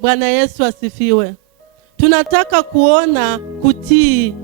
Bwana Yesu asifiwe. Tunataka kuona kutii.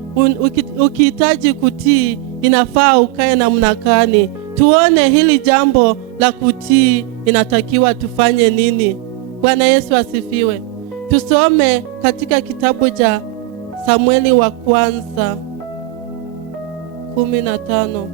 Ukihitaji kutii, inafaa ukae namna gani? Tuone hili jambo la kutii inatakiwa tufanye nini? Bwana Yesu asifiwe. Tusome katika kitabu cha Samueli wa kwanza 15.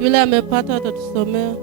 Yule amepata atatusomea.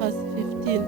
Verse 15.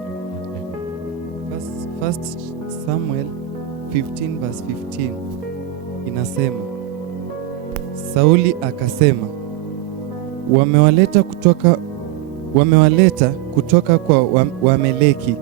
First Samuel 15 verse 15 inasema, Sauli akasema, wamewaleta kutoka kwa Wameleki,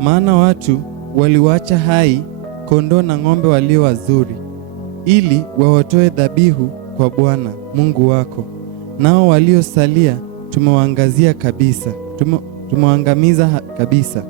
maana watu waliwacha hai kondoo na ng'ombe walio wazuri, ili wawatoe dhabihu kwa Bwana Mungu wako. Nao waliosalia tumewaangamiza kabisa.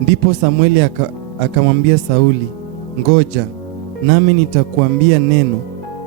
Ndipo Samueli akamwambia Sauli, ngoja, nami nitakuambia neno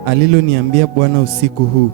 aliloniambia Bwana usiku huu.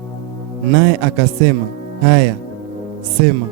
Naye akasema, haya, sema.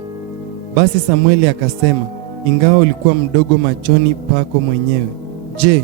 Basi Samueli akasema, ingawa ulikuwa mdogo machoni pako mwenyewe, je,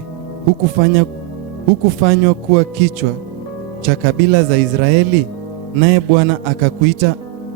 hukufanywa kuwa kichwa cha kabila za Israeli? Naye Bwana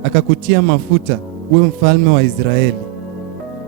akakutia mafuta uwe mfalme wa Israeli.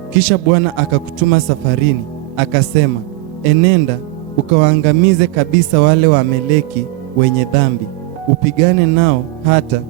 Kisha Bwana akakutuma safarini, akasema, enenda ukawaangamize kabisa wale Waamaleki wenye dhambi, upigane nao hata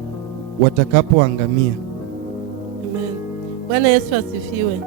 watakapoangamia. Amen. Bwana Yesu asifiwe.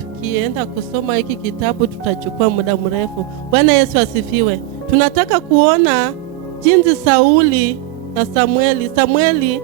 Tukienda kusoma hiki kitabu tutachukua muda mrefu. Bwana Yesu asifiwe. Tunataka kuona jinsi Sauli na Samueli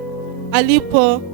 alipomtii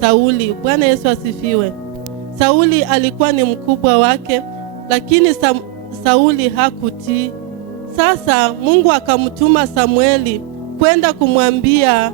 Sauli. Bwana Yesu asifiwe. Sauli alikuwa ni mkubwa wake, lakini Sauli hakutii. Sasa Mungu akamtuma Samueli kwenda kumwambia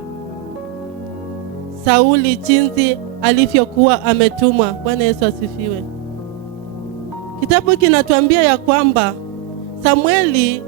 Sauli jinsi alivyokuwa ametumwa. Bwana Yesu asifiwe. Kitabu kinatuambia ya kwamba Samueli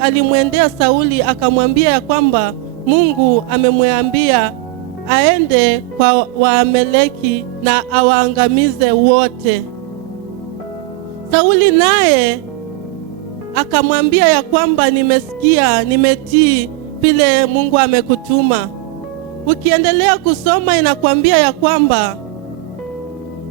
alimwendea Sauli akamwambia ya kwamba Mungu amemwambia aende kwa Waamaleki na awaangamize wote. Sauli naye akamwambia ya kwamba nimesikia, nimetii vile Mungu amekutuma. Ukiendelea kusoma inakwambia ya kwamba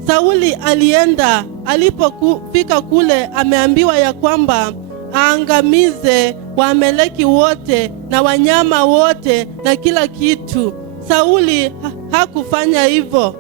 Sauli alienda, alipofika kule ameambiwa ya kwamba aangamize Waamaleki wote na wanyama wote na kila kitu. Sauli hakufanya hivyo.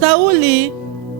Sauli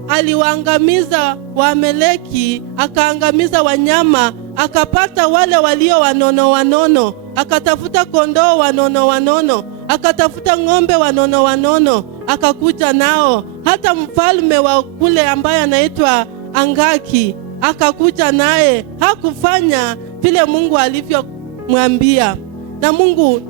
aliwaangamiza Waamaleki, akaangamiza wanyama, akapata wale walio wanono, akatafuta kondoo wanono, akatafuta ng'ombe wanono, akakuja nao. Hata mfalme wa kule ambaye anaitwa Angaki akakuja naye. Hakufanya vile Mungu alivyomwambia. Na Mungu,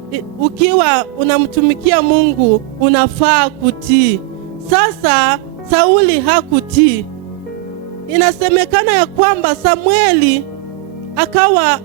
ukiwa unamtumikia Mungu, unafaa kutii. Sasa Sauli hakutii. Inasemekana ya kwamba Samueli akawa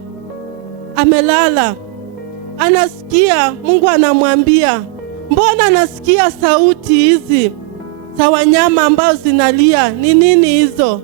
amelala, anasikia Mungu anamwambia, mbona nasikia sauti hizi za wanyama ambao zinalia? Ni nini hizo?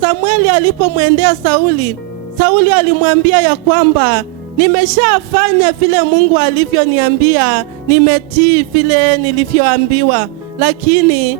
Samueli alipomwendea Sauli alimwambia ya kwamba nimeshafanya vile Mungu alivyoniambia, nimetii vile nilivyoambiwa. Lakini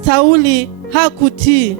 Sauli hakutii.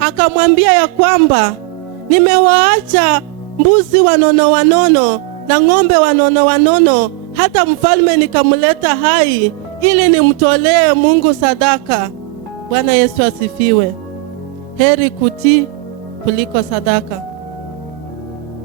Akamwambia ya kwamba nimewaacha mbuzi wanono na ng'ombe wanono, hata mfalme nikamleta hai ili nimtolee Mungu sadaka. Bwana Yesu asifiwe. Heri kutii kuliko sadaka.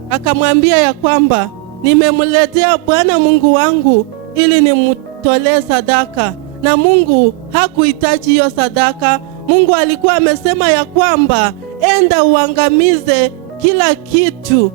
Akamwambia ya kwamba nimemletea Bwana Mungu wangu ili nimtolee sadaka, na Mungu hakuhitaji hiyo sadaka. Mungu alikuwa amesema ya kwamba enda uangamize kila kitu,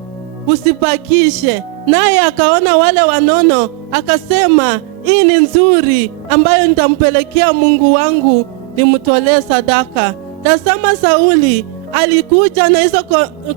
usipakishe. Naye akaona wale wanono, akasema hii ni nzuri ambayo nitampelekea Mungu wangu nimtolee sadaka. Tazama, Sauli alikuja na hizo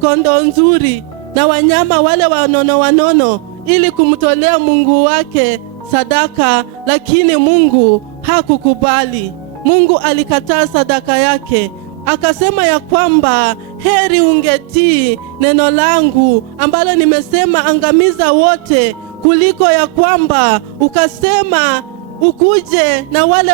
kondoo nzuri na wanyama wale wanono ili kumtolea Mungu wake sadaka, lakini Mungu hakukubali. Mungu alikataa sadaka yake, akasema ya kwamba heri ungetii neno langu ambalo nimesema angamiza wote, kuliko ya kwamba ukasema ukuje na wale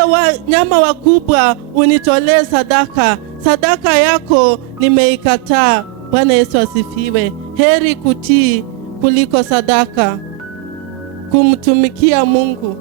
wanyama wakubwa unitolee sadaka. Sadaka yako nimeikataa. Bwana Yesu asifiwe. Heri kutii kuliko sadaka, kumtumikia Mungu,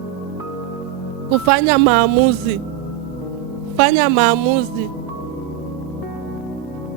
kufanya maamuzi. Fanya maamuzi.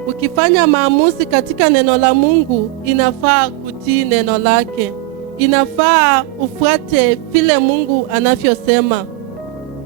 Ukifanya maamuzi katika neno la Mungu, inafaa kutii neno lake. Inafaa ufuate vile Mungu anavyosema.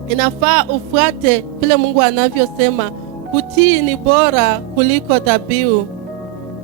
Inafaa ufuate vile Mungu anavyosema. Kutii ni bora kuliko dhabihu.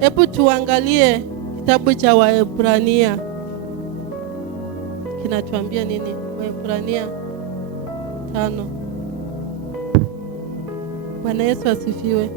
Hebu tuangalie kitabu cha Waebrania. Kinatuambia nini? Waebrania 5. Bwana Yesu asifiwe.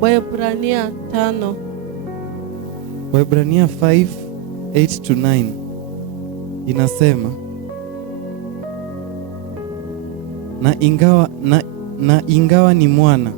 Waebrania 5. Waebrania 5:8-9 inasema, na ingawa ni mwana,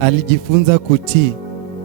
alijifunza kutii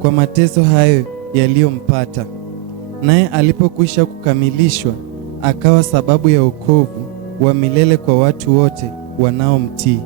kwa mateso hayo yaliyompata, naye alipokwisha kukamilishwa, akawa sababu ya wokovu wa milele kwa watu wote wanaomtii.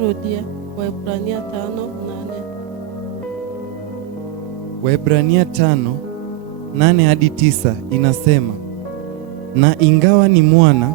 Rudia. Waebrania 5:8. Waebrania 5:8-9 inasema, na ingawa ni mwana,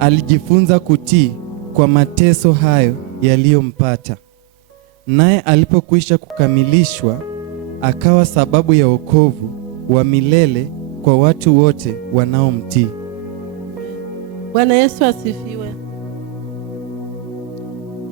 alijifunza kutii kwa mateso hayo yaliyompata, naye alipokwisha kukamilishwa, akawa sababu ya wokovu wa milele kwa watu wote wanaomtii. Bwana Yesu asifiwe.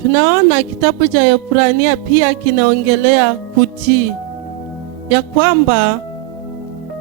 Tunaona kitabu cha Waebrania pia kinaongelea kutii, ya kwamba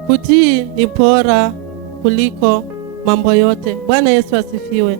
kutii ni bora kuliko mambo yote. Bwana Yesu asifiwe.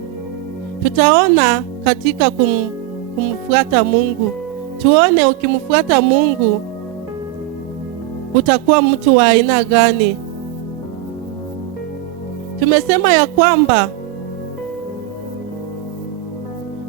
Tutaona katika kumfuata Mungu. Tuone ukimfuata Mungu utakuwa mtu wa aina gani. Tumesema ya kwamba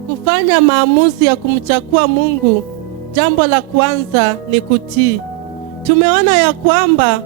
kufanya maamuzi ya kumchagua Mungu, jambo la kwanza ni kutii. Tumeona ya kwamba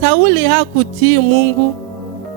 Sauli hakutii Mungu,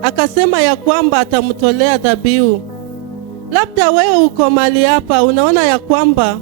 akasema ya kwamba atamtolea dhabihu. Labda wewe uko mahali hapa unaona ya kwamba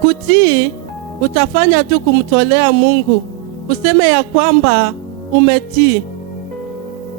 kutii utafanya tu kumtolea Mungu, useme ya kwamba umetii.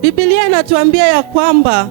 Biblia inatuambia ya kwamba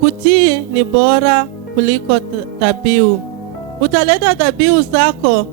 kutii ni bora kuliko dhabihu. Utaleta dhabihu zako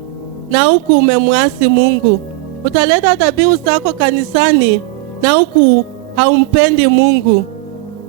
na huku umemwasi Mungu. Utaleta dhabihu zako kanisani na huku haumpendi Mungu.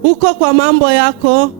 Uko kwa mambo yako,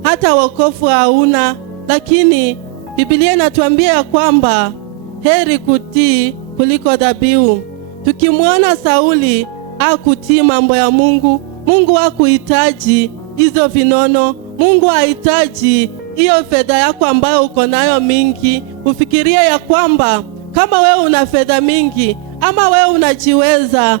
hata wokovu hauna. Lakini Biblia inatuambia ya kwamba heri kutii kuliko dhabihu. Tukimwona Sauli hakutii mambo ya Mungu, Mungu hakuhitaji hizo vinono. Mungu hahitaji hiyo fedha yako ambayo uko nayo mingi. Ufikirie ya kwamba kama wewe una fedha mingi ama wewe unajiweza,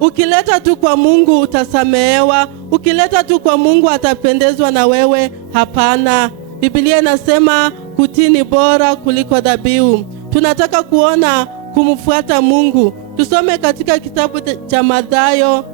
ukileta tu kwa Mungu utasamehewa. Ukileta tu kwa Mungu atapendezwa na wewe. Hapana. Biblia inasema kutii ni bora kuliko dhabihu. Tunataka kuona kumfuata Mungu. Tusome katika kitabu cha Mathayo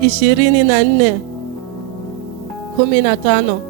24:15.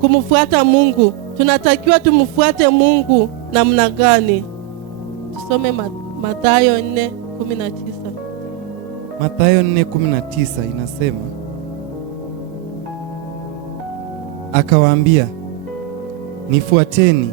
Kumfuata Mungu. Tunatakiwa tumfuate Mungu namna gani? Tusome Mathayo 4:19. Mathayo 4:19 inasema, akawaambia, nifuateni,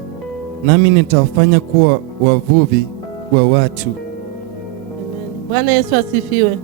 nami nitawafanya kuwa wavuvi wa watu. Amen. Bwana Yesu asifiwe.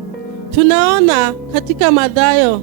Tunaona katika Mathayo,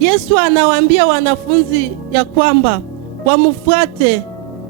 Yesu anawaambia wanafunzi ya kwamba wamfuate,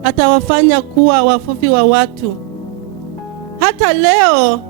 atawafanya kuwa wavuvi wa watu. Hata leo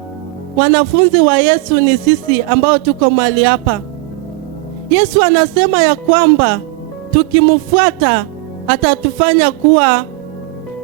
wanafunzi wa Yesu ni sisi ambao tuko mahali hapa. Yesu anasema ya kwamba tukimfuata atatufanya kuwa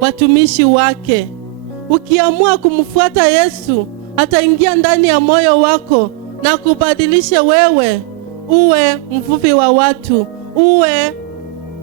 watumishi wake. Ukiamua kumfuata Yesu, ataingia ndani ya moyo wako na kubadilishe wewe uwe mvuvi wa watu, uwe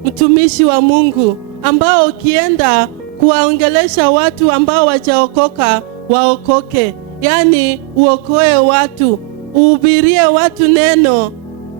mtumishi wa Mungu ambao ukienda kuwaongelesha watu ambao wajaokoka waokoke. Yani uokoe watu, uhubirie watu neno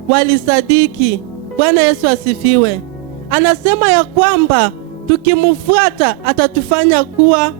walisadiki. Bwana Yesu asifiwe. Anasema ya kwamba tukimfuata atatufanya kuwa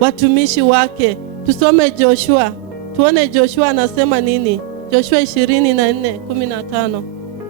watumishi wake. Tusome Joshua, tuone Joshua anasema nini. Joshua 24:15.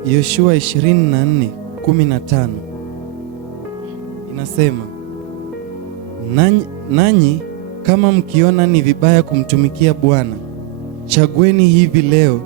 Yoshua 24:15 inasema, nanyi kama mkiona ni vibaya kumtumikia Bwana, chagueni hivi leo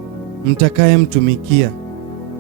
mtakaye mtumikia,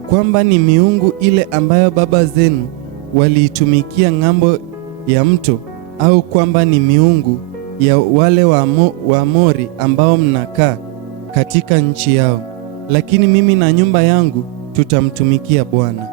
kwamba ni miungu ile ambayo baba zenu waliitumikia ng'ambo ya mto, au kwamba ni miungu ya wale Waamori ambao mnakaa katika nchi yao. Lakini mimi na nyumba yangu tutamtumikia Bwana.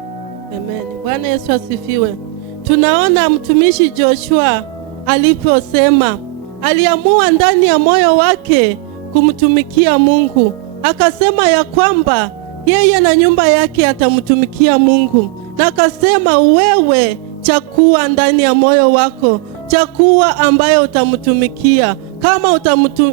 Amen. Bwana Yesu asifiwe. Tunaona mtumishi Joshua aliposema, aliamua ndani ya moyo wake kumtumikia Mungu. Akasema ya kwamba yeye na nyumba yake atamtumikia Mungu. Na akasema wewe chakua ndani ya moyo wako, chakua ambayo utamtumikia. Kama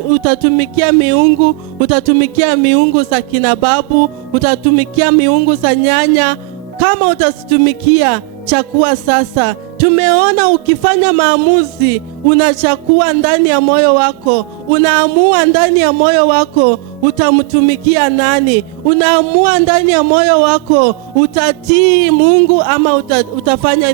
utatumikia miungu, utatumikia miungu za kina babu, utatumikia miungu za nyanya. Kama utasitumikia, chakua sasa. Tumeona ukifanya maamuzi, unachakua ndani ya moyo wako. Unaamua ndani ya moyo wako utamtumikia nani. Unaamua ndani ya moyo wako utatii Mungu ama utafanya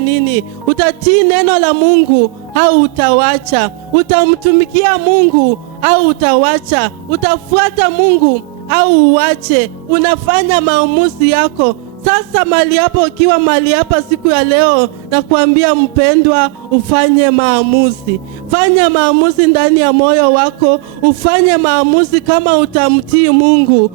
nini. Utatii neno la Mungu au utawacha. Utamtumikia Mungu au utawacha. Utafuata Mungu au uache. Unafanya maamuzi yako. Sasa mali hapo, ukiwa mali hapa siku ya leo, na kuambia mpendwa, ufanye maamuzi. Fanya maamuzi ndani ya moyo wako. Ufanye maamuzi kama utamtii Mungu.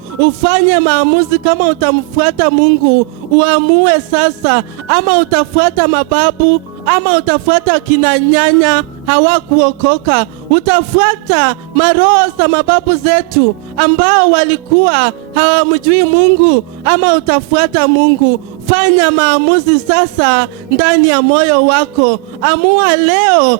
Ufanye maamuzi kama utamfuata Mungu. Uamue sasa, ama utafuata mababu ama utafuata kina nyanya hawakuokoka. Utafuata maroho za mababu zetu ambao walikuwa hawamjui Mungu, ama utafuata Mungu. Fanya maamuzi sasa ndani ya moyo wako. Amua leo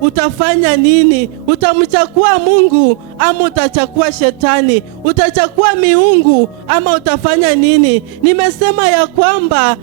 utafanya nini. Utamchagua Mungu ama utachagua shetani. Utachagua miungu ama utafanya nini. Nimesema ya kwamba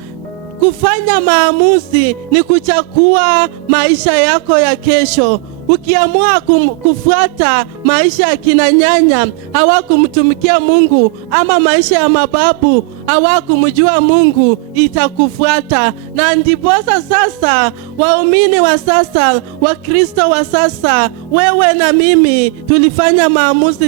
kufanya maamuzi ni kuchagua maisha yako ya kesho. Ukiamua kufuata maisha ya kina nyanya hawakumtumikia Mungu, ama maisha ya mababu hawakumjua Mungu, itakufuata. Na ndiposa sasa waumini wa sasa, Wakristo wa sasa, wewe na mimi tulifanya maamuzi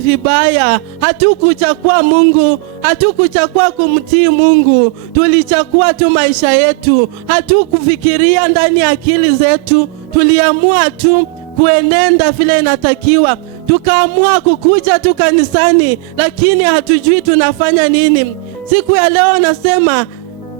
vibaya. Hatukuchagua Mungu, hatukuchagua kumtii Mungu. Tulichagua tu maisha yetu. Hatukufikiria ndani ya akili zetu. Tuliamua tu kuenenda vile inatakiwa. Tukaamua kukuja tu kanisani, lakini hatujui tunafanya nini. Siku ya leo nasema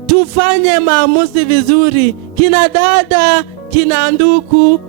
tufanye maamuzi vizuri. Kina dada, kina ndugu,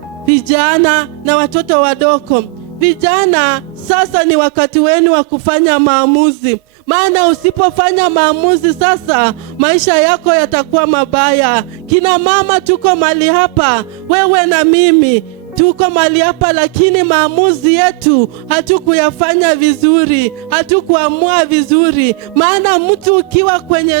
vijana na watoto wadogo. Vijana, sasa ni wakati wenu wa kufanya maamuzi. Maana usipofanya maamuzi sasa, maisha yako yatakuwa mabaya. Kina mama, tuko mali hapa, wewe na mimi tuko mali hapa, lakini maamuzi yetu hatukuyafanya vizuri, hatukuamua vizuri. Maana mtu ukiwa kwenye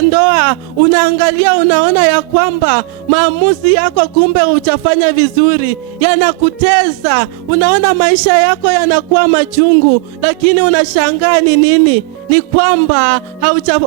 ndoa, unaangalia, unaona ya kwamba maamuzi yako kumbe hujafanya vizuri, yanakutesa. Unaona maisha yako yanakuwa machungu, lakini unashangaa ni nini? Ni kwamba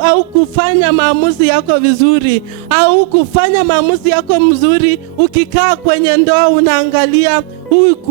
haukufanya maamuzi yako vizuri, haukufanya maamuzi yako mzuri. Ukikaa kwenye ndoa unaangalia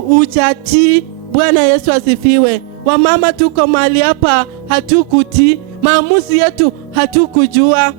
uchatii. Bwana Yesu asifiwe. Wamama, tuko mahali hapa, hatukutii maamuzi yetu, hatukujua.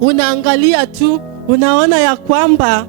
Unaangalia tu, unaona ya kwamba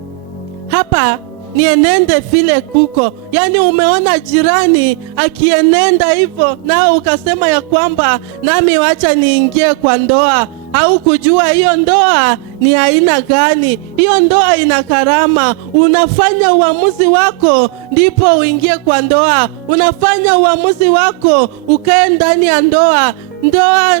hapa nienende vile kuko. Yani umeona jirani akienenda hivyo, nao ukasema ya kwamba nami wacha niingie kwa ndoa. Au kujua hiyo ndoa ni aina gani? Hiyo ndoa ina karama. Unafanya uamuzi wako ndipo uingie kwa ndoa. Unafanya uamuzi wako ukae ndani ya ndoa. Ndoa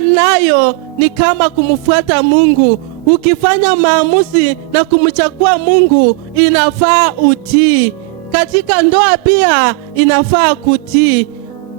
nayo ni kama kumfuata Mungu. Ukifanya maamuzi na kumchagua Mungu, inafaa utii. Katika ndoa pia inafaa kutii.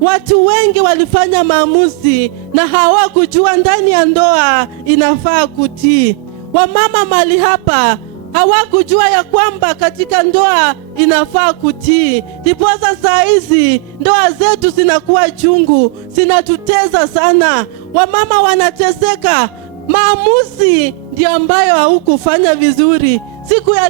Watu wengi walifanya maamuzi na hawakujua ndani ya ndoa inafaa kutii. Wamama mali hapa hawakujua ya kwamba katika ndoa inafaa kutii. Ndiposa saa hizi ndoa zetu zinakuwa chungu, zinatuteza sana. Wamama wanateseka. Maamuzi ndio ambayo haukufanya vizuri. Siku ya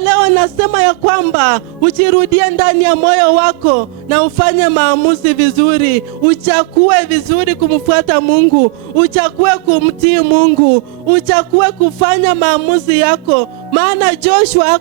leo nasema ya kwamba ujirudie ndani ya moyo wako na ufanye maamuzi vizuri. Uchague vizuri kumfuata Mungu, uchague kumtii Mungu, uchague kufanya maamuzi yako. Maana Joshua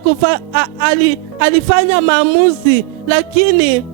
alifanya maamuzi, lakini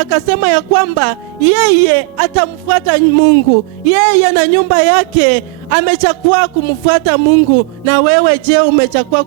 akasema ya kwamba yeye atamfuata Mungu. Yeye na nyumba yake amechagua kumfuata Mungu. Na wewe je, umechagua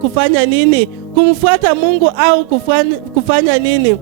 kufanya nini? Kumfuata Mungu au kufanya nini?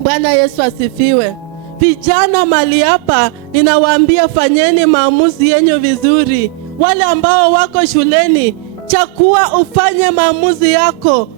Bwana Yesu asifiwe. Vijana mali hapa ninawaambia, fanyeni maamuzi yenu vizuri. Wale ambao wako shuleni, chagua ufanye maamuzi yako.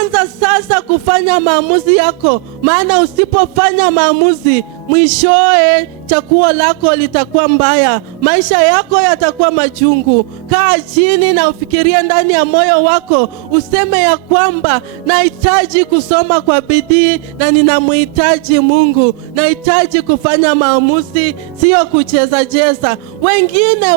Anza sasa kufanya maamuzi yako, maana usipofanya maamuzi, mwishoe chaguo lako litakuwa mbaya, maisha yako yatakuwa machungu. Kaa chini na ufikirie ndani ya moyo wako, useme ya kwamba nahitaji kusoma kwa bidii na ninamhitaji Mungu. Nahitaji kufanya maamuzi, sio kucheza cheza. Wengine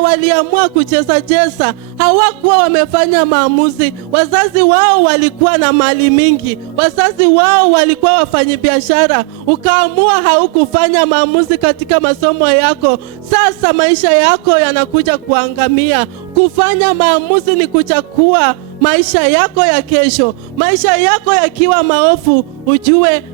waliamua kucheza cheza, hawakuwa wamefanya maamuzi. Wazazi wao walikuwa na mali mingi, wazazi wao walikuwa wafanyabiashara, ukaamua haukufanya maamuzi katika masomo yako. Sasa maisha yako yanakuja kuangamia. Kufanya maamuzi ni kuchagua maisha yako ya kesho. Maisha yako yakiwa maovu, ujue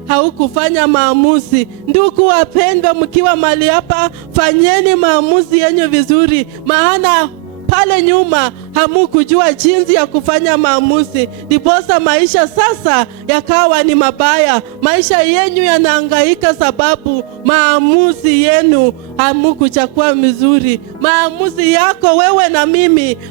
haukufanya maamuzi. Ndugu wapendwa, mkiwa mali hapa, fanyeni maamuzi yenu vizuri, maana pale nyuma hamukujua jinsi ya kufanya maamuzi. Ndiposa maisha sasa yakawa ni mabaya. Maisha yenu yanahangaika sababu maamuzi yenu hamukuchagua vizuri. Maamuzi yako wewe na mimi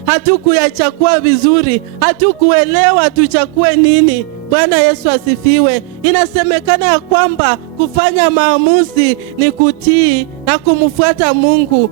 hatukuyachagua vizuri. Hatukuelewa tuchague nini. Bwana Yesu asifiwe. Inasemekana ya kwamba kufanya maamuzi ni kutii na kumfuata Mungu.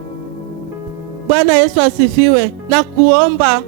Bwana Yesu asifiwe. Na kuomba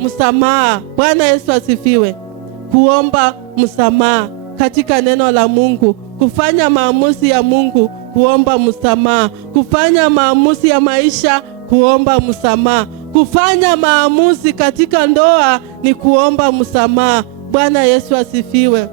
msamaha. Bwana Yesu asifiwe. Kuomba msamaha katika neno la Mungu. Kufanya maamuzi ya Mungu, kuomba msamaha. Kufanya maamuzi ya maisha, kuomba msamaha. Kufanya maamuzi katika ndoa ni kuomba msamaha. Bwana Yesu asifiwe.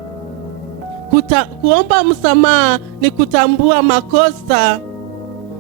Kuomba msamaha ni kutambua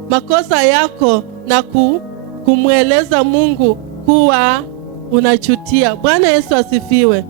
makosa yako na kumweleza Mungu kuwa unachutia. Bwana Yesu asifiwe.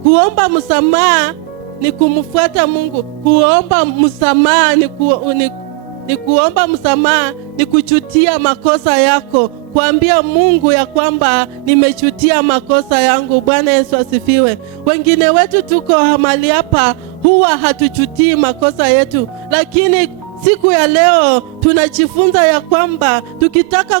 Kuomba msamaha ni kumfuata Mungu. Kuomba msamaha ni kuomba msamaha ni kuchutia makosa yako, kuambia Mungu ya kwamba nimechutia makosa yangu. Bwana Yesu asifiwe. Wengine wetu tuko mahali hapa huwa hatuchutii makosa yetu, lakini siku ya leo tunajifunza ya kwamba tukitaka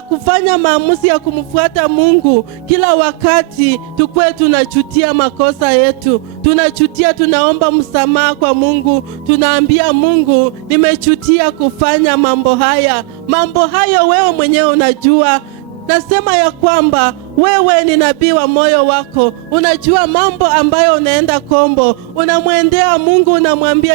kufanya maamuzi ya kumfuata Mungu, kila wakati tukue tunachutia makosa yetu. Tunachutia, tunaomba msamaha kwa Mungu. Tunaambia Mungu, nimechutia kufanya mambo haya. Mambo hayo wewe mwenyewe unajua. Nasema ya kwamba wewe ni nabii wa moyo wako. Unajua mambo ambayo unaenda kombo. Unamwendea Mungu, unamwambia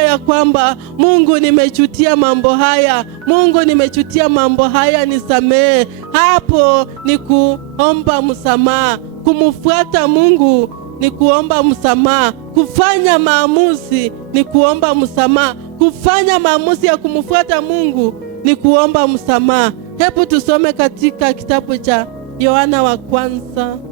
ya kwamba Mungu, nimechutia mambo haya. Mungu, nimechutia mambo haya, nisamehe. Hapo ni kuomba msamaha. Kumfuata Mungu ni kuomba msamaha. Kufanya maamuzi ni kuomba msamaha. Kufanya maamuzi ya kumfuata Mungu ni kuomba msamaha. Hebu tusome katika kitabu cha Yohana wa kwanza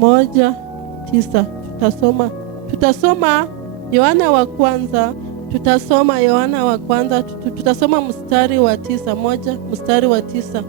1:9. Tutasoma Tutasoma Yohana wa kwanza, tutasoma Yohana wa kwanza, tutasoma mstari wa 9, mstari wa 9.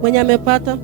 Mwenye amepata?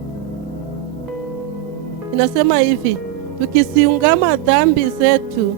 Inasema hivi: tukisiungama dhambi zetu,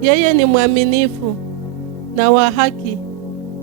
yeye ni mwaminifu na wa haki,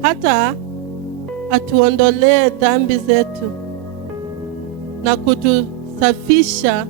hata atuondolee dhambi zetu na kutusafisha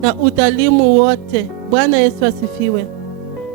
na udhalimu wote. Bwana Yesu asifiwe.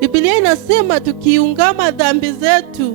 Biblia inasema tukiungama dhambi zetu,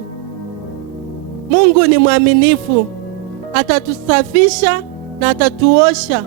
Mungu ni mwaminifu, atatusafisha na atatuosha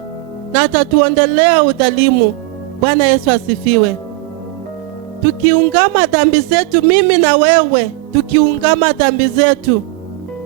na atatuondolea udhalimu. Bwana Yesu asifiwe. Tukiungama dhambi zetu, mimi na wewe, tukiungama dhambi zetu,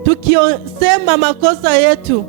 tukisema makosa yetu,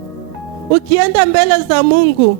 ukienda mbele za Mungu,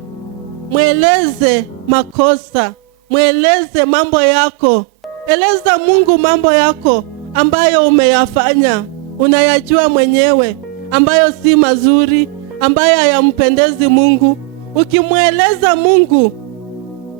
mweleze makosa, mweleze mambo yako, eleza Mungu mambo yako ambayo umeyafanya, unayajua mwenyewe, ambayo si mazuri, ambayo hayampendezi Mungu. Ukimweleza Mungu,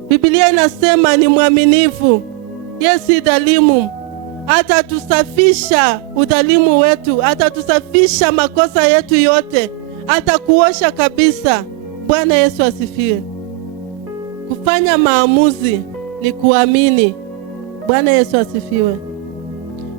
Biblia inasema ni mwaminifu, si dhalimu, atatusafisha udhalimu wetu, atatusafisha makosa yetu yote, atakuosha kabisa. Bwana Yesu asifiwe. Kufanya maamuzi ni kuamini. Bwana Yesu asifiwe.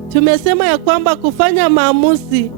Tumesema ya kwamba kufanya maamuzi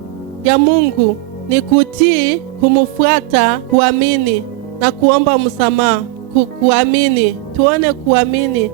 ya Mungu ni kutii, kumfuata, kuamini na kuomba msamaha. Kuamini, tuone kuamini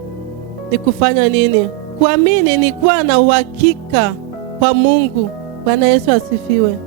ni kufanya nini? Kuamini ni kuwa na uhakika kwa Mungu. Bwana Yesu asifiwe.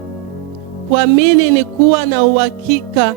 Kuamini ni kuwa na uhakika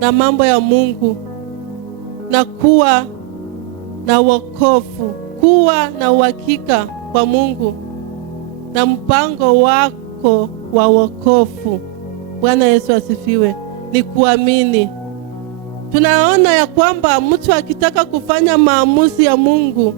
na mambo ya Mungu na kuwa na wokovu, kuwa na uhakika kwa Mungu na mpango wako wa wokovu. Bwana Yesu asifiwe. Ni kuamini. Tunaona ya kwamba mtu akitaka kufanya maamuzi ya Mungu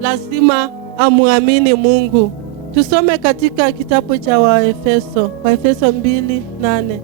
lazima amuamini Mungu. Tusome katika kitabu cha Waefeso 2:8.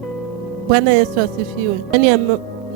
Bwana Yesu asifiwe.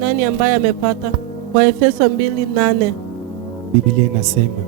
Nani ambaye amepata? Waefeso 2:8. Biblia inasema,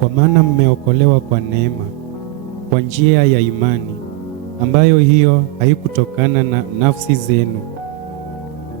kwa maana mmeokolewa kwa neema, kwa njia ya imani, ambayo hiyo haikutokana na nafsi zenu,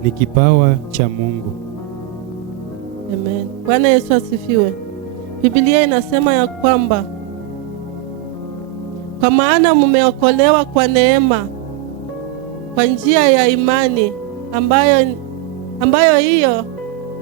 ni kipawa cha Mungu. Amen. Bwana Yesu asifiwe. Biblia inasema ya kwamba kwa maana mmeokolewa kwa neema, kwa njia ya imani, ambayo hiyo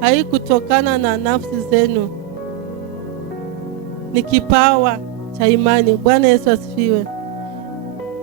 haikutokana na nafsi zenu, ni kipawa cha imani. Bwana Yesu asifiwe.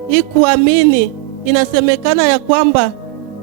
Hii kuamini inasemekana ya kwamba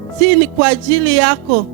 si ni kwa ajili yako,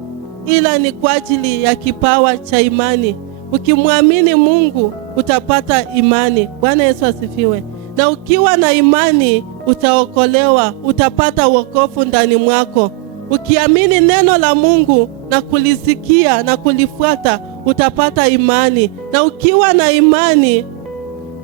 ila ni kwa ajili ya kipawa cha imani. Ukimwamini Mungu utapata imani. Bwana Yesu asifiwe. Na ukiwa na imani utaokolewa, utapata wokovu ndani mwako. Ukiamini neno la Mungu na kulisikia na kulifuata, utapata imani. Na ukiwa na imani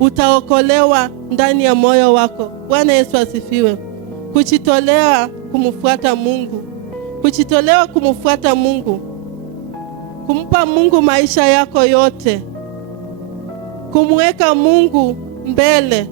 utaokolewa ndani ya moyo wako. Bwana Yesu asifiwe. Kujitolea kumfuata Mungu. Kujitolea kumfuata Mungu, kumpa Mungu maisha yako yote, kumweka Mungu mbele,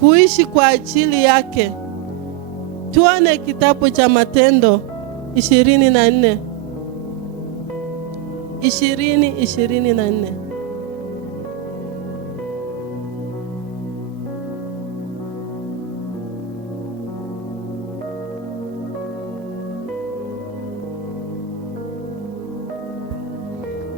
kuishi kwa ajili yake. Tuone kitabu cha Matendo 24.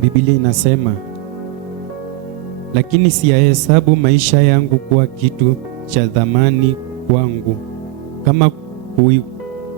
Biblia inasema, lakini siyahesabu maisha yangu kuwa kitu cha thamani kwangu, kama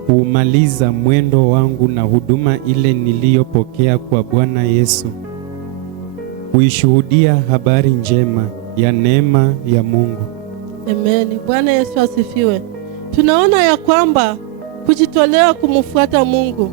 kuumaliza mwendo wangu na huduma ile niliyopokea kwa Bwana Yesu, kuishuhudia habari njema ya neema ya Mungu. Amen. Bwana Yesu asifiwe. Tunaona ya kwamba kujitolea kumfuata Mungu,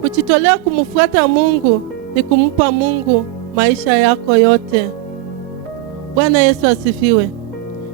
kujitolea kumfuata Mungu ni kumpa Mungu maisha yako yote. Bwana Yesu asifiwe.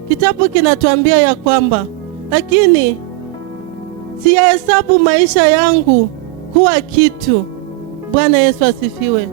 Kitabu kinatuambia ya kwamba, lakini siyahesabu maisha yangu kuwa kitu. Bwana Yesu asifiwe.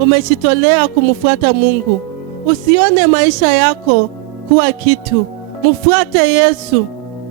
Umejitolea kumfuata Mungu. Usione maisha yako kuwa kitu. Mfuate Yesu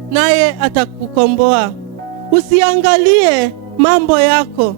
naye atakukomboa. Usiangalie mambo yako.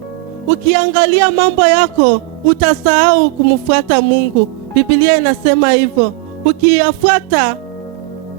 Ukiangalia mambo yako utasahau kumfuata Mungu. Biblia inasema hivyo. Ukiyafuata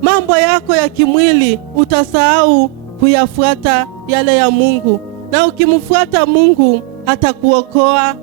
mambo yako ya kimwili utasahau kuyafuata yale ya Mungu. Na ukimfuata Mungu atakuokoa,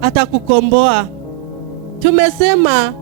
atakukomboa. Tumesema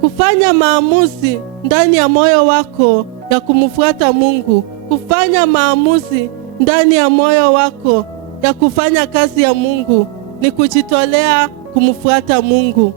kufanya maamuzi ndani ya moyo wako ya kumfuata Mungu. Kufanya maamuzi ndani ya moyo wako ya kufanya kazi ya Mungu ni kujitolea kumfuata Mungu.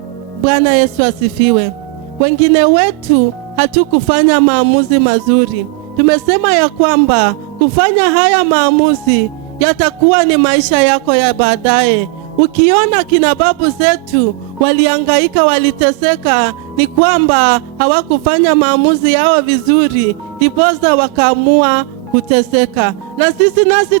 Bwana Yesu asifiwe. Wengine wetu hatukufanya maamuzi mazuri. Tumesema ya kwamba kufanya haya maamuzi yatakuwa ni maisha yako ya baadaye. Ukiona kina babu zetu walihangaika, waliteseka, ni kwamba hawakufanya maamuzi yao vizuri, ndiposa wakaamua kuteseka. Na sisi nasi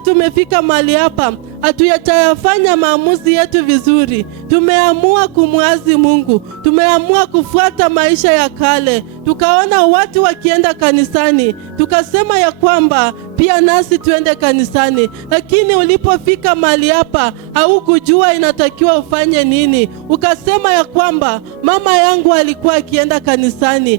tumefika mahali hapa, hatuyafanya maamuzi yetu vizuri. Tumeamua kumwazi Mungu, tumeamua kufuata maisha ya kale. Tukaona watu wakienda kanisani, tukasema ya kwamba pia nasi tuende kanisani. Lakini ulipofika mahali hapa, haukujua inatakiwa ufanye nini. Ukasema ya kwamba mama yangu alikuwa akienda kanisani,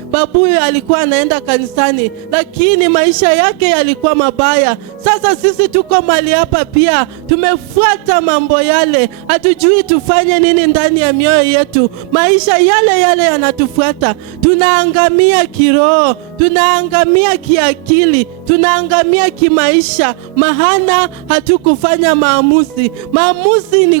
babuyu alikuwa anaenda kanisani, lakini maisha yake yalikuwa mabaya. Sasa sisi tuko mahali hapa pia, tumefuata mambo yale, hatujui tufanye nini ndani ya mioyo yetu. Maisha yale yale yanatufuata. Tunaangamia kiroho, tunaangamia kiakili, tunaangamia kimaisha, maana hatukufanya maamuzi. Maamuzi ni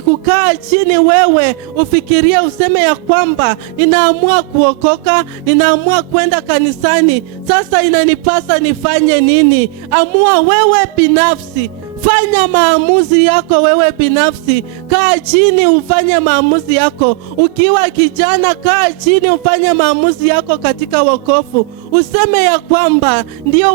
kukaa chini wewe ufikirie, useme ya kwamba ninaamua kuokoka, ninaamua kwenda kanisani. Sasa inanipasa nifanye nini? Amua wewe binafsi. Fanya maamuzi yako wewe binafsi. Kaa chini ufanye maamuzi yako. Ukiwa kijana, kaa chini ufanye maamuzi yako katika wokovu. Useme ya kwamba ndio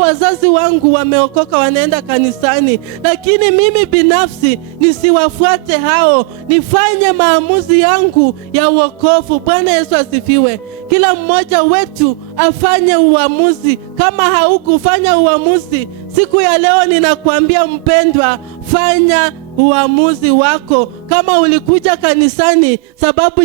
wazazi wangu wameokoka, wanaenda kanisani, lakini mimi binafsi nisiwafuate hao, nifanye maamuzi yangu ya wokovu. Bwana Yesu asifiwe. Kila mmoja wetu afanye uamuzi. Kama haukufanya uamuzi, siku ya leo ninakuambia mpendwa, fanya uamuzi wako. Kama ulikuja kanisani sababu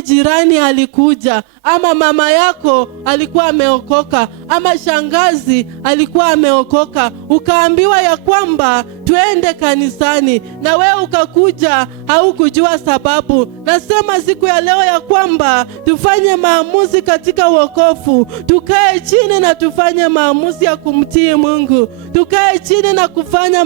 jirani alikuja, ama mama yako alikuwa ameokoka, ama shangazi alikuwa ameokoka, ukaambiwa ya kwamba tuende kanisani, na wewe ukakuja, haukujua sababu. Nasema siku ya leo ya kwamba tufanye maamuzi katika wokovu. Tukae chini na tufanye maamuzi ya kumtii Mungu. Tukae chini na kufanya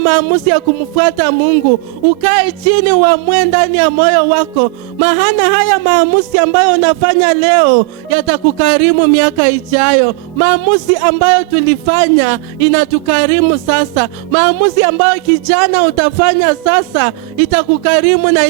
maamuzi ya kumfuata Mungu. Ukae chini uamue ndani ya moyo wako, maana haya maamuzi ambayo unafanya leo yatakukarimu miaka ijayo. Maamuzi ambayo tulifanya inatukarimu sasa. Maamuzi ambayo kijana utafanya sasa itakukarimu na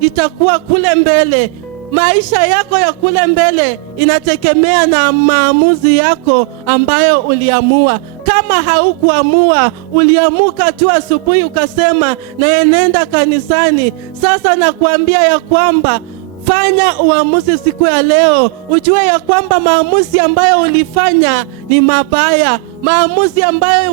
itakuwa kule mbele. Maisha yako ya kule mbele inategemea na maamuzi yako ambayo uliamua. Kama haukuamua, uliamuka tu asubuhi ukasema naenda kanisani, sasa nakuambia ya kwamba fanya uamuzi siku ya leo. Ujue ya kwamba maamuzi ambayo ulifanya ni mabaya. Maamuzi ambayo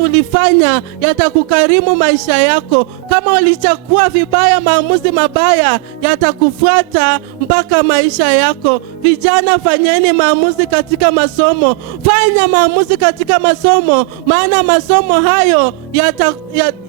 ulifanya yatakukarimu maisha yako. Kama ulichagua vibaya, maamuzi mabaya yatakufuata mpaka maisha yako. Vijana, fanyeni maamuzi katika masomo. Fanya maamuzi katika masomo, maana masomo hayo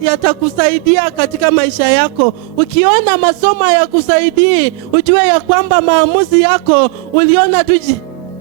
yatakusaidia katika maisha yako. Ukiona masomo hayakusaidii, ujue ya kwamba maamuzi yako, uliona tu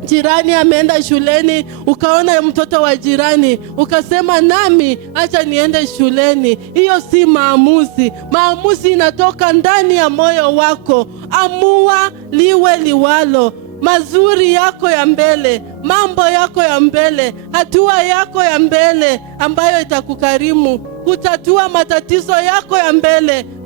jirani ameenda shuleni, ukaona mtoto wa jirani, ukasema nami acha niende shuleni. Hiyo si maamuzi. Maamuzi inatoka ndani ya moyo wako. Amua liwe liwalo. Mazuri yako ya mbele, mambo yako ya mbele, hatua yako ya mbele ambayo itakukarimu, kutatua matatizo yako ya mbele.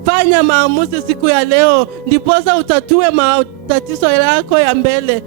Fanya maamuzi siku ya leo, ndiposa utatue matatizo yako ya mbele.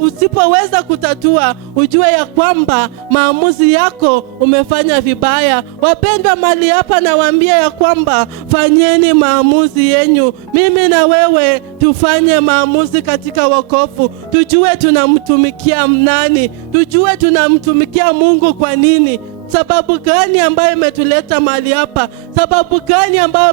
Usipoweza kutatua, ujue ya kwamba maamuzi yako umefanya vibaya. Wapendwa, mali hapa nawaambia ya kwamba fanyeni maamuzi yenyu. Mimi na wewe tufanye maamuzi katika wokovu. Tujue tunamtumikia nani, tujue tunamtumikia Mungu kwa nini. Sababu gani ambayo imetuleta mahali hapa? Sababu gani ambayo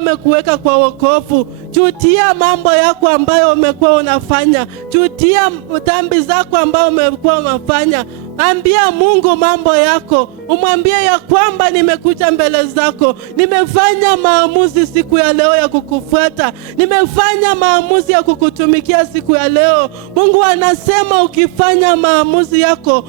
umekuweka kwa wokovu? Jutia mambo yako ambayo umekuwa unafanya. Jutia dhambi zako ambayo umekuwa unafanya. Ambia Mungu mambo yako. Umwambie ya kwamba nimekuja mbele zako. Nimefanya maamuzi siku ya leo ya kukufuata. Nimefanya maamuzi ya kukutumikia siku ya leo. Mungu anasema ukifanya maamuzi yako,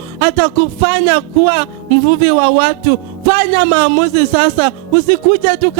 atakufanya kuwa mvuvi wa watu. Fanya maamuzi sasa. Usikuje tu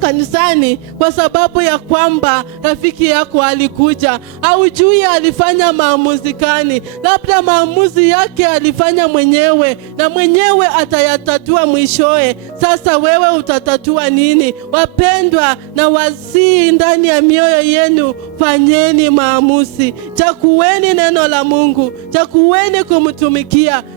kanisani kwa sababu ya kwamba rafiki yako alikuja. Haujui alifanya maamuzi gani. Labda maamuzi yake alifanya mwenyewe, na mwenyewe atayatatua mwishoe. Sasa wewe utatatua nini? Wapendwa, na wasii ndani ya mioyo yenu, fanyeni maamuzi. Chakueni neno la Mungu, chakueni kumtumikia,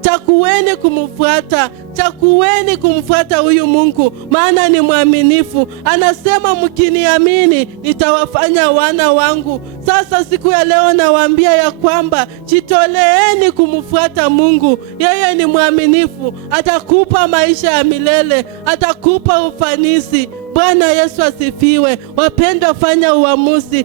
chakueni kumfuata, chakueni kumfuata huyu Mungu, maana ni mwaminifu. Anasema mkiniamini nitawafanya wana wangu. Sasa siku ya leo nawaambia ya kwamba jitoleeni kumfuata Mungu. Yeye ni mwaminifu, atakupa maisha ya milele, atakupa ufanisi. Bwana Yesu asifiwe. Wapendwa, fanya uamuzi.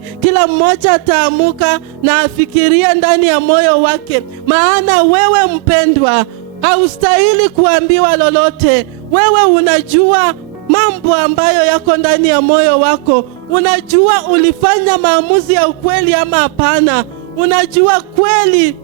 Kila mmoja ataamuka na afikirie ndani ya moyo wake, maana wewe mpendwa haustahili kuambiwa lolote. Wewe unajua mambo ambayo yako ndani ya moyo wako. Unajua ulifanya maamuzi ya ukweli ama hapana. Unajua kweli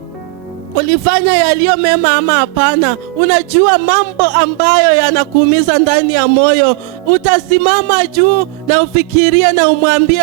ulifanya yaliyo mema ama hapana. Unajua mambo ambayo yanakuumiza ndani ya moyo. Utasimama juu na ufikirie na umwambie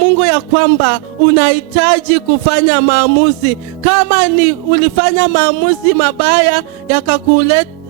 Mungu ya kwamba unahitaji kufanya maamuzi. Kama ni ulifanya maamuzi mabaya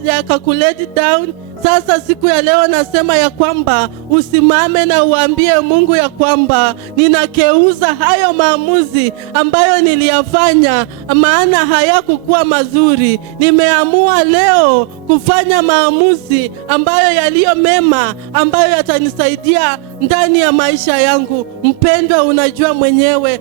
yakakuleti down, sasa siku ya leo nasema ya kwamba usimame na uambie Mungu ya kwamba ninakeuza hayo maamuzi ambayo niliyafanya, maana hayakukuwa mazuri. Nimeamua leo kufanya maamuzi ambayo yaliyo mema, ambayo yatanisaidia ndani ya maisha yangu. Mpendwa, unajua mwenyewe,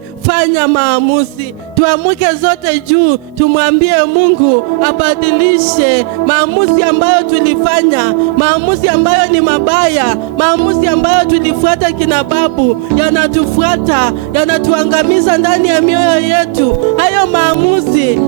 fanya maamuzi. Tuamuke zote juu, tumwambie Mungu abadilishe maamuzi ambayo tulifanya, maamuzi ambayo ni mabaya, maamuzi ambayo tulifuata kina babu, yanatufuata, yanatuangamiza ndani ya mioyo yetu. Hayo maamuzi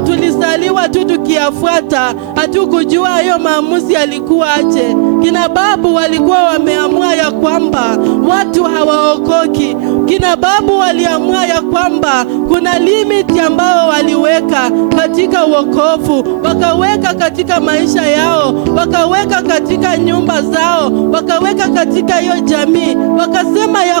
tulizaliwa tu tukiyafuata, hatukujua hayo maamuzi yalikuwa aje. Kina babu walikuwa wameamua ya kwamba watu hawaokoki. Kina babu waliamua ya kwamba kuna limiti ambao waliweka katika wokovu, wakaweka katika maisha yao, wakaweka katika nyumba zao, wakaweka katika hiyo jamii. Wakasema ya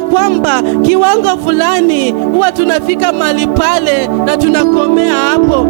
kwamba kiwango fulani huwa tunafika mahali pale na tunakomea hapo.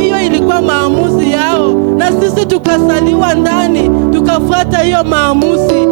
Hiyo ilikuwa maamuzi yao, na sisi tukasaliwa ndani, tukafuata hiyo maamuzi.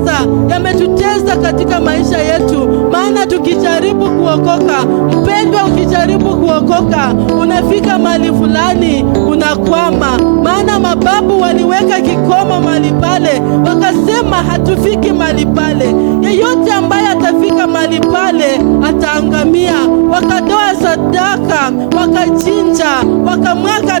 Yametuteza katika maisha yetu. Maana tukijaribu kuokoka, mpendwa, ukijaribu kuokoka unafika mahali fulani unakwama. Maana mababu waliweka kikomo mahali pale, wakasema hatufiki mahali pale. Yeyote ambaye atafika mahali pale ataangamia. Wakatoa sadaka, wakachinja, wakamwaga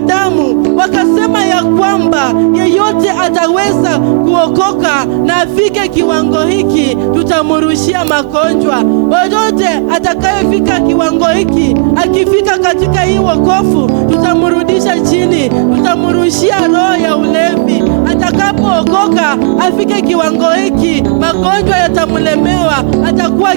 damu, wakasema ya kwamba yeyote ataweza kuokoka na afike kiwango hiki, tutamrushia magonjwa. Wote atakayefika kiwango hiki, akifika katika hii wokovu, tutamrudisha chini, tutamrushia roho ya ulevi. Atakapookoka afike kiwango hiki, magonjwa yatamlemewa, atakuwa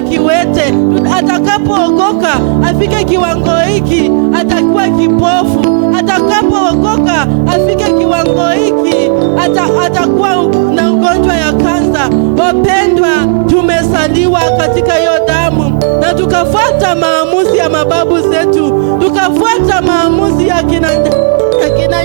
kiwete. Atakapookoka afike kiwango hiki, atakuwa kipofu. Atakapookoka afike kiwango hiki, atakuwa na ugonjwa ya kansa. Wapendwa, tumesaliwa katika hiyo damu na tukafuata maamuzi ya mababu zetu, tukafuata maamuzi ya kina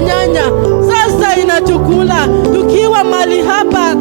nyanya. Sasa inatukula tukiwa mali hapa.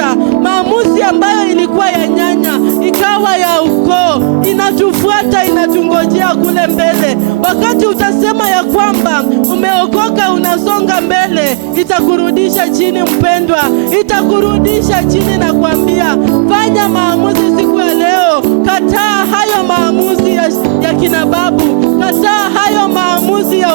inatufuata. Maamuzi ambayo ilikuwa ya nyanya ikawa ya ukoo, inatufuata, inatungojea kule mbele. Wakati utasema ya kwamba umeokoka, unasonga mbele, itakurudisha chini mpendwa, itakurudisha chini. Na kuambia fanya maamuzi siku ya leo. Kataa hayo maamuzi ya kina babu, kataa hayo maamuzi ya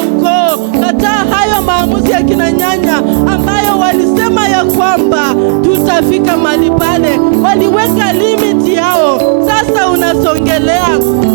ukoo, kataa hayo maamuzi ya kina nyanya ambayo walisema ya kwamba tutafika mahali pale, waliweka limiti yao. Sasa unasongelea,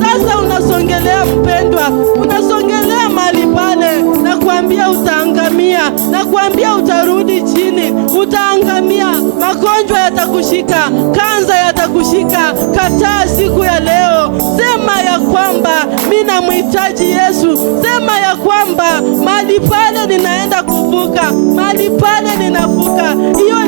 sasa unasongelea mpendwa, unasongelea mahali pale. Na kuambia utaangamia, na kuambia utarudi chini, utaangamia. Magonjwa yatakushika, kanza yatakushika. Kataa siku ya leo, sema ya kwamba mimi namhitaji Yesu. Sema ya kwamba mahali pale ninaenda kuvuka, mahali pale ninavuka, hiyo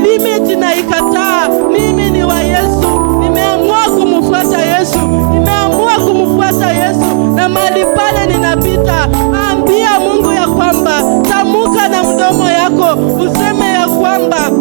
limit na ikataa. Mimi ni wa Yesu, nimeamua kumfuata Yesu, nimeamua kumfuata Yesu, na mahali pale ninapita. Ambia Mungu ya kwamba, tamuka na mdomo yako useme ya kwamba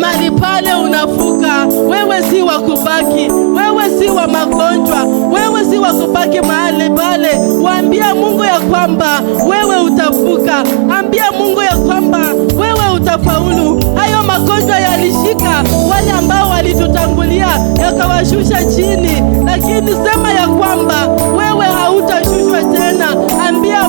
mahali pale unavuka. Wewe si wa kubaki, wewe si wa magonjwa, wewe si wa kubaki mahali pale. Waambia Mungu ya kwamba wewe utavuka. Ambia Mungu ya kwamba wewe utafaulu. Hayo magonjwa yalishika wale ambao walitutangulia, yakawashusha chini, lakini sema ya kwamba wewe hautashushwa tena. Ambia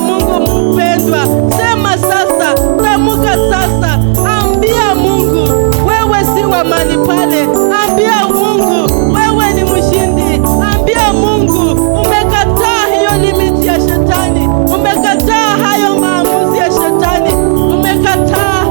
Mungu mpendwa, sema sasa, tamuka sasa. Ambia Mungu wewe si wa mahali pale. Ambia Mungu wewe ni mshindi. Ambia Mungu umekataa hiyo limiti ya shetani, umekataa hayo maamuzi ya shetani, umekataa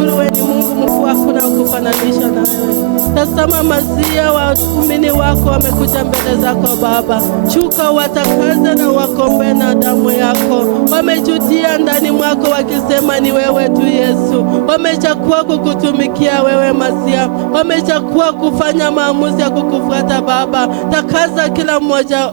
tunakushukuru, wewe ni Mungu mkuu, hakuna kufananisha na wewe. Tazama Masia, waumini wako wamekuja mbele zako Baba, shuka watakaze na wakombe na damu yako. Wamejutia ndani mwako wakisema ni wewe tu Yesu. Wamechagua kukutumikia wewe Masia, wamechagua kufanya maamuzi ya kukufuata Baba. Takaza kila mmoja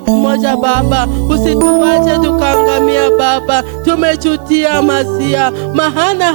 Baba, usituache tukaangamia Baba. Tumejutia Masia, mahana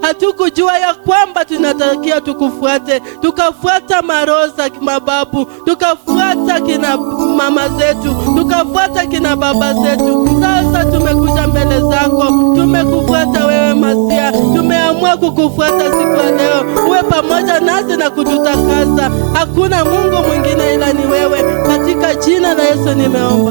hatukujua ya kwamba tunatakia tukufuate, tukafuata maroza mababu, tukafuata kina mama zetu, tukafuata kina baba zetu. Sasa tumekuja mbele zako, tumekufuata wewe Masia, tumeamua kukufuata siku ya leo. Uwe pamoja nasi na kututakaza, hakuna Mungu mwingine ila ni wewe. Katika jina la Yesu nimeomba,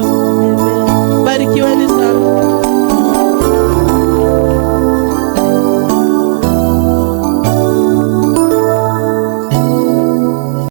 amen. Barikiweni sana.